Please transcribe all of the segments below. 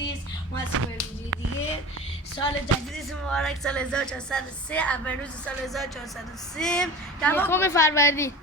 عزیز، ما هستیم ویدیو دیگه. سال جدید مبارک، سال 1403، اول روز سال 1403 یکم فروردین.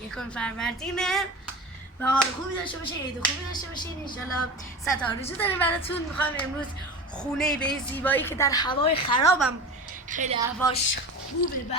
یکم فروردینه و حال خوبی داشته باشین، عید خوبی داشته باشین انشالله. 100 آرزو داریم براتون. میخوایم امروز خونه به این زیبایی که در هوای خرابم خیلی هواش خوبه و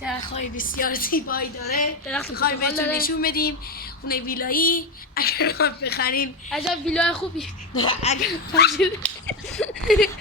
درخت‌های بسیار زیبایی داره، میخوایم بهتون نشون بدیم. خونه ویلایی اگر میخوایم بخرین، عجب ویلای خوبی.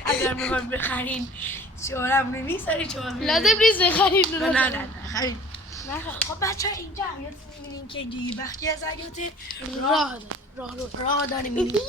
اگر میخوایم بخرین شمارم نمیذارید، شما لازم نیست بخرید. نه خرید. خب بچه ها اینجا حیاتو میبینین که اینجا یه بخشی از حیاته، راه داره میبینین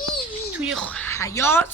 توی حیات.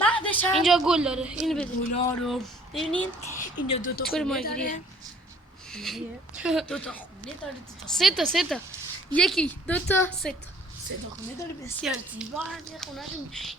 بعدش هم اینجا گل داره، اینو بده. گلا رو ببینین. اینجا دوتا خونه داره، دوتا خونه داره، سه تا یکی دو تا سه تا خونه داره بسیار زیبا.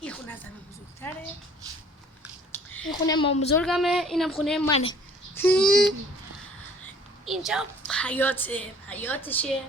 این خونه از همه بزرگتره. این خونه ما بزرگمه، اینم خونه منه. اینجا حیاتشه.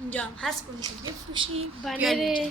اینجا هم هست کنید بفروشیم. بنر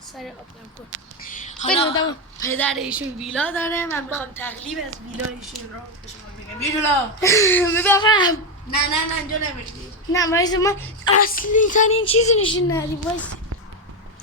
سر آب گرم کن. حالا پدر ایشون ویلا داره، من میخوام تقلیب از ویلا ایشون رو به شما بگم. یه جلو ببخم. نه اینجا نمیشتی. نه وایسه، ما اصلی ترین چیزی نشون ندیم. وایسه.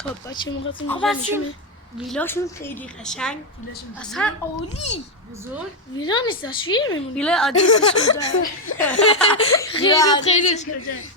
خب بچه مخواستیم نشونه ویلاشون خیلی قشنگ، ویلاشون اصلا عالی بزرگ. ویلا نیست، تصویر میمونی. ویلا عادیسش کجاست؟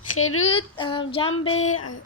خیرود جنب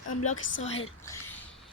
املاک ساحل.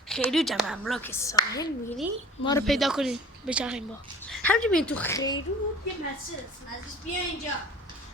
خیرود جنب املاک ساحل میگیری؟ ما رو پیدا کنین بچرخیم با همینجا ببین تو خیرود یه مسجد هست. نزدیک بیا اینجا.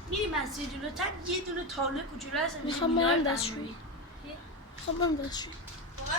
میری مسجد جلوتر یه دونه تابلو کوچولو هست. میخوام برم دستشویی.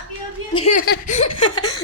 بیا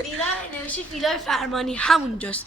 ویلا نوشته ویلای فرمانی همونجاست.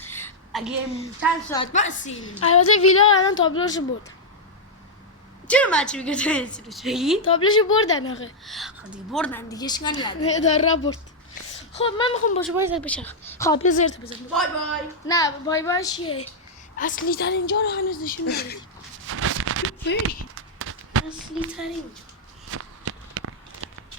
اگه چند ساعت برسیم. البته ویلا الان تابلوشو بردن. چرا بچه میگه تو این سیروش بگی؟ تابلوشو بردن آخه. خب دیگه بردن دیگه، اشکالی نداره. اداره برد. خب من میخوام با شما یه بچرخ. خب بیا زرت بزن. بای بای. نه بای بای چیه؟ اصلی تر اینجا رو هنوز نشون ندادی. اصلی تر اینجا.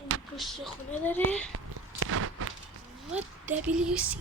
این پشت خونه داره. و WC